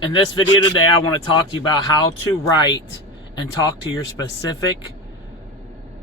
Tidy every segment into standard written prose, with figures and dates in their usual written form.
In this video today, I want to talk to you about how to write and talk to your specific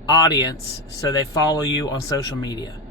audience so they follow you on social media.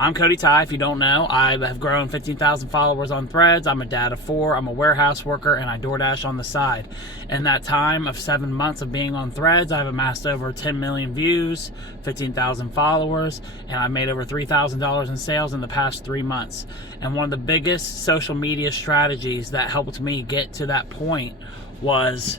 I'm Cody Ty. If you don't know, I have grown 15,000 followers on Threads. I'm a dad of 4. I'm a warehouse worker, and I DoorDash on the side. In that time of 7 months of being on Threads, I've amassed over 10 million views, 15,000 followers, and I've made over $3,000 in sales in the past 3 months. And one of the biggest social media strategies that helped me get to that point was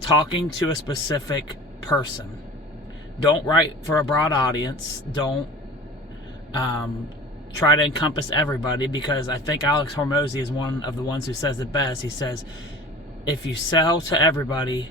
talking to a specific person. Don't write for a broad audience. Don't try to encompass everybody, because I think Alex Hormozy is one of the ones who says it best. He says, if you sell to everybody,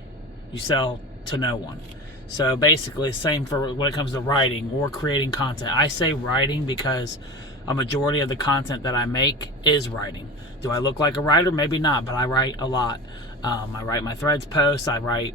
you sell to no one. So basically, same for when it comes to writing or creating content. I say writing because a majority of the content that I make is writing. Do I look like a writer? Maybe not, but I write a lot. I write my Threads posts, I write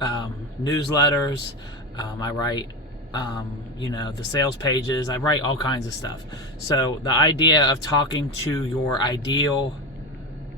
newsletters, I write the sales pages. I write all kinds of stuff. So the idea of talking to your ideal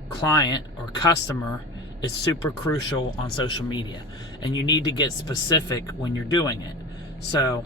client or customer is super crucial on social media, and you need to get specific when you're doing it. So,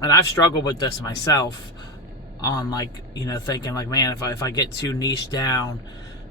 and I've struggled with this myself on thinking like, man, if I get too niche down,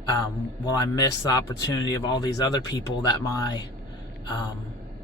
will I miss the opportunity of all these other people that my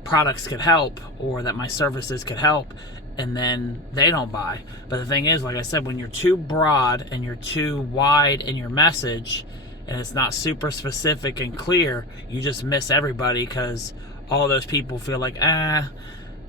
products could help, or that my services could help, and then they don't buy. But the thing is, like I said, when you're too broad and you're too wide in your message and it's not super specific and clear, you just miss everybody, because all those people feel like, I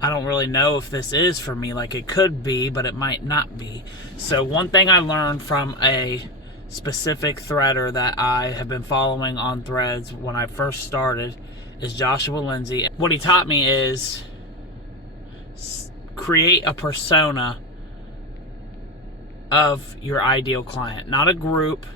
don't really know if this is for me. Like, it could be, but it might not be. So one thing I learned from a specific threader that I have been following on Threads when I first started is Joshua Lindsay. What he taught me is create a persona of your ideal client. Not a group,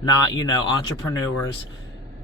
not, entrepreneurs,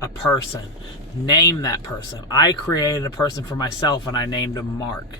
a person. Name that person. I created a person for myself, and I named him Mark.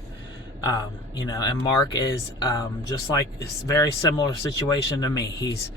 And Mark is just like, it's a very similar situation to me. He's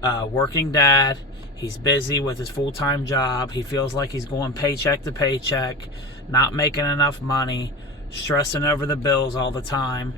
a working dad. He's busy with his full-time job. He feels like he's going paycheck to paycheck, not making enough money, stressing over the bills all the time.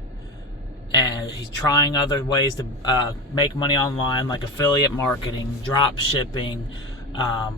And he's trying other ways to make money online, like affiliate marketing, drop shipping,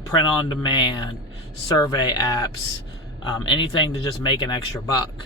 print on demand, survey apps, anything to just make an extra buck.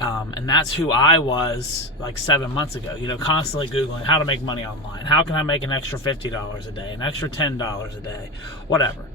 And that's who I was like 7 months ago, constantly Googling how to make money online. How can I make an extra $50 a day, an extra $10 a day, whatever.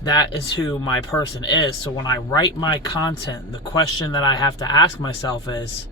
That is who my person is. So when I write my content, the question that I have to ask myself is,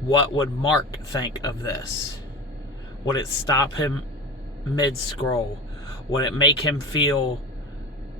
what would Mark think of this? Would it stop him mid-scroll? Would it make him feel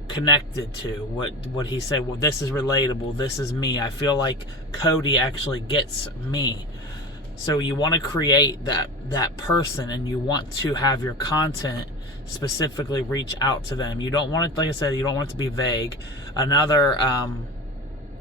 connected to? What he said, well, this is relatable, this is me, I feel like Cody actually gets me. So you want to create that person, and you want to have your content specifically reach out to them. You don't want it, like I said, you don't want it to be vague. Another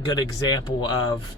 good example of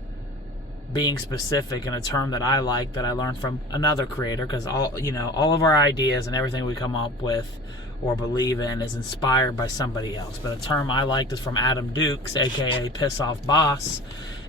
being specific, in a term that I like, that I learned from another creator, because all of our ideas and everything we come up with or believe in is inspired by somebody else. But a term I liked is from Adam Dukes, aka Piss Off Boss,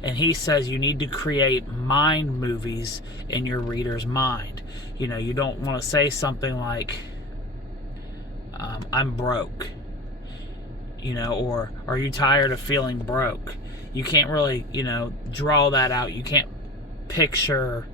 and he says you need to create mind movies in your reader's mind. You don't want to say something like, I'm broke, or are you tired of feeling broke? You can't really, draw that out. You can't picture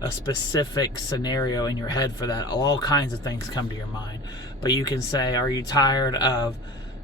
a specific scenario in your head for that. All kinds of things come to your mind. But you can say, are you tired of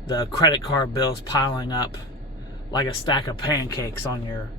the credit card bills piling up like a stack of pancakes on your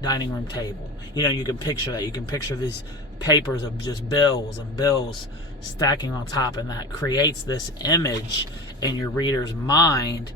dining room table? You can picture that. You can picture these papers of just bills and bills stacking on top, and that creates this image in your reader's mind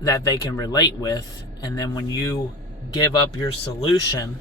that they can relate with. And then when you give up your solution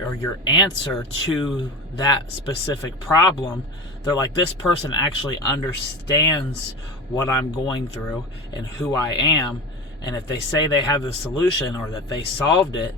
or your answer to that specific problem, they're like, this person actually understands what I'm going through and who I am. And if they say they have the solution or that they solved it,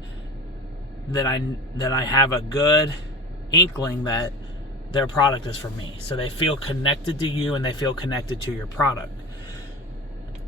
then I have a good inkling that their product is for me. So they feel connected to you and they feel connected to your product.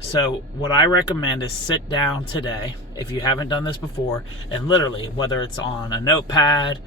So what I recommend is sit down today, if you haven't done this before, and literally, whether it's on a notepad,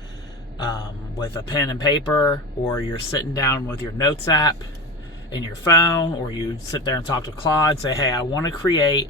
with a pen and paper, or you're sitting down with your notes app in your phone, or you sit there and talk to Claude, say, hey, I want to create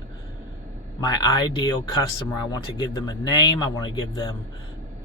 my ideal customer. I want to give them a name. I want to give them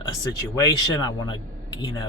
a situation. I want to,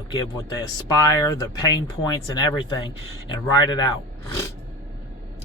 give what they aspire, the pain points and everything, and write it out.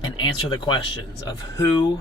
And answer the questions of who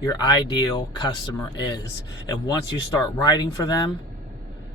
your ideal customer is. And once you start writing for them,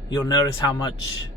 you'll notice how much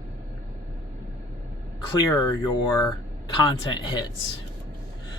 clearer your content hits.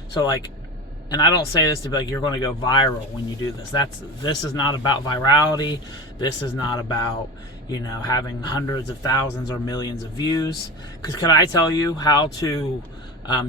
So and I don't say this to be like you're going to go viral when you do this. This is not about virality. This is not about, having hundreds of thousands or millions of views. Because could I tell you how to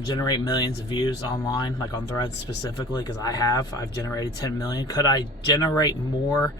generate millions of views online, like on Threads specifically? Because I've generated 10 million. Could I generate more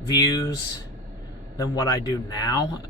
views than what I do now?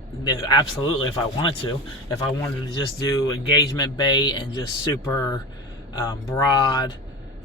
Absolutely, if I wanted to. If I wanted to just do engagement bait and just super broad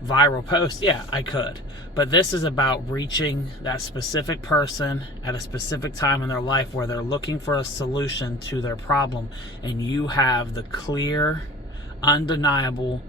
viral posts, yeah, I could. But this is about reaching that specific person at a specific time in their life where they're looking for a solution to their problem, and you have the clear, undeniable,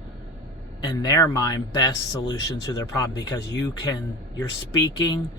in their mind, best solution to their problem, because you're speaking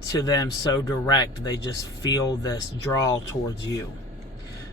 to them so direct, they just feel this draw towards you.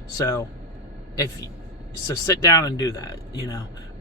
So sit down and do that.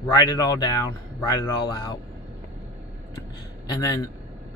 Write it all down, write it all out. And then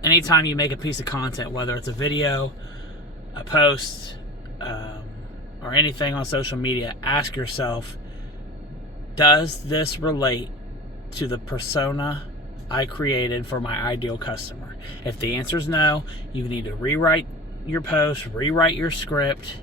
anytime you make a piece of content, whether it's a video, a post, or anything on social media, ask yourself, does this relate to the persona I created for my ideal customer? If the answer is no, you need to rewrite your post, rewrite your script,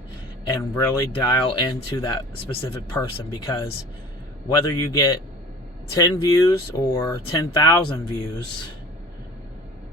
and really dial into that specific person. Because whether you get 10 views or 10,000 views,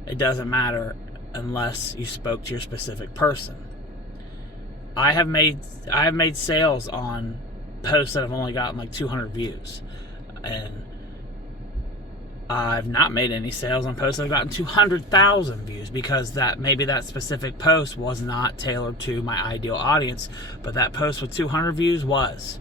it doesn't matter unless you spoke to your specific person. I have made sales on posts that have only gotten 200 views, and I've not made any sales on posts that have gotten 200,000 views, because maybe that specific post was not tailored to my ideal audience, but that post with 200 views was.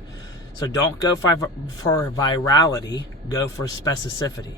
So don't go for virality, go for specificity.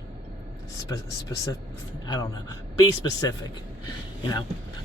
I don't know. Be specific.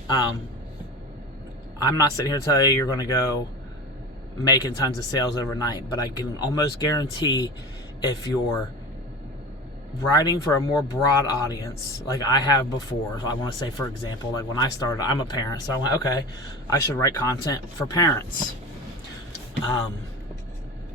I'm not sitting here to tell you you're going to go making tons of sales overnight, but I can almost guarantee if you're writing for a more broad audience, like I have before. So I want to say, for example, like when I started, I'm a parent, so I went, okay, I should write content for parents.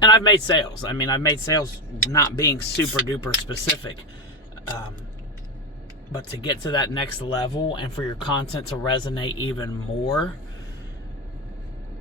And I've made sales. I've made sales not being super duper specific. But to get to that next level and for your content to resonate even more,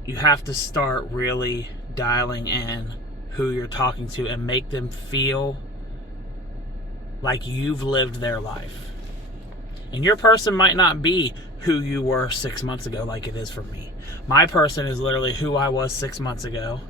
you have to start really dialing in who you're talking to and make them feel like you've lived their life. And your person might not be who you were 6 months ago like it is for me. My person is literally who I was 6 months ago,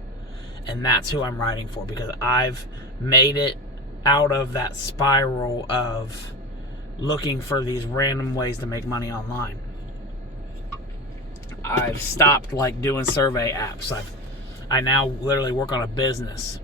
and that's who I'm writing for, because I've made it out of that spiral of looking for these random ways to make money online. I've stopped doing survey apps. I now literally work on a business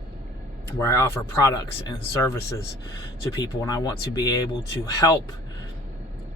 where I offer products and services to people, and I want to be able to help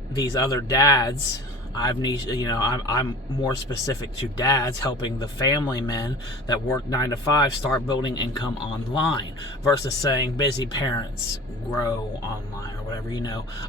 these other dads. I'm more specific to dads, helping the family men that work 9 to 5 start building income online, versus saying busy parents grow online or whatever.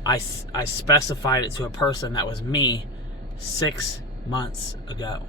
I specified it to a person that was me 6 months ago.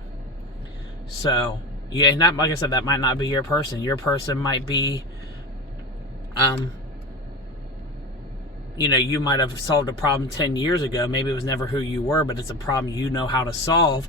So yeah, and that, like I said, that might not be your person. Your person might be you might have solved a problem 10 years ago. Maybe it was never who you were, but it's a problem you know how to solve,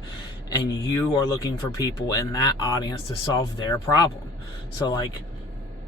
and you are looking for people in that audience to solve their problem. So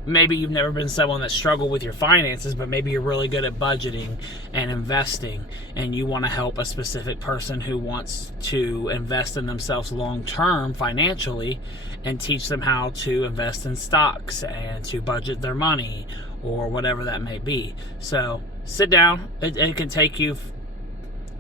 maybe you've never been someone that struggled with your finances, but maybe you're really good at budgeting and investing, and you want to help a specific person who wants to invest in themselves long-term financially and teach them how to invest in stocks and to budget their money or whatever that may be. So sit down. It can take you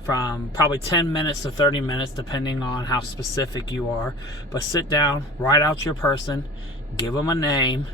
from probably 10 minutes to 30 minutes, depending on how specific you are. But sit down, write out your person, give them a name,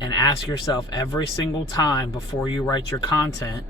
and ask yourself every single time before you write your content,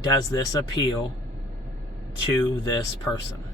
does this appeal to this person?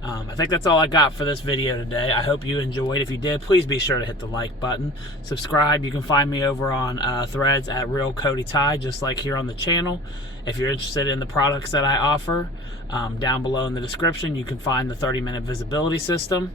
I think that's all I got for this video today. I hope you enjoyed. If you did, please be sure to hit the like button. Subscribe. You can find me over on Threads at Real Cody Ty, just like here on the channel. If you're interested in the products that I offer, down below in the description, you can find the 30-minute visibility system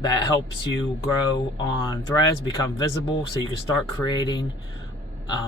that helps you grow on Threads, become visible, so you can start creating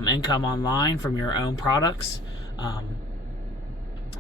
income online from your own products.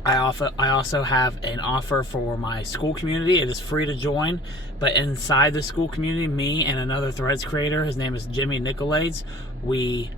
I also have an offer for my Skool community. It is free to join, but inside the Skool community, me and another Threads creator, his name is Jimmy Nicolades, we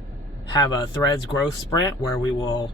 have a Threads growth sprint where we will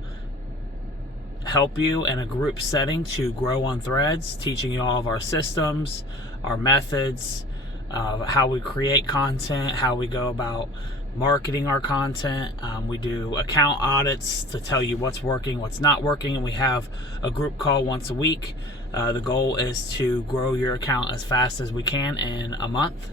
help you in a group setting to grow on Threads, teaching you all of our systems, our methods, how we create content, how we go about marketing our content. We do account audits to tell you what's working, what's not working, and we have a group call once a week. The goal is to grow your account as fast as we can in a month.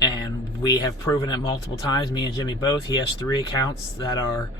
And we have proven it multiple times, me and Jimmy both. He has 3 accounts that are,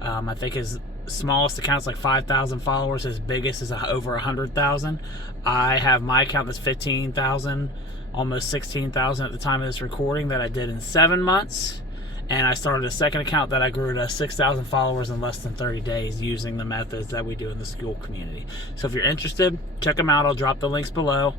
I think his smallest account's like 5,000 followers. His biggest is over 100,000. I have my account that's 15,000, almost 16,000 at the time of this recording, that I did in 7 months. And I started a second account that I grew to 6,000 followers in less than 30 days using the methods that we do in the Skool community. So if you're interested, check them out. I'll drop the links below.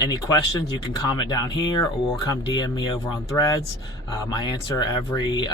Any questions, you can comment down here or come DM me over on Threads. I answer every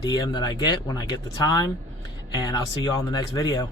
DM that I get when I get the time. And I'll see you all in the next video.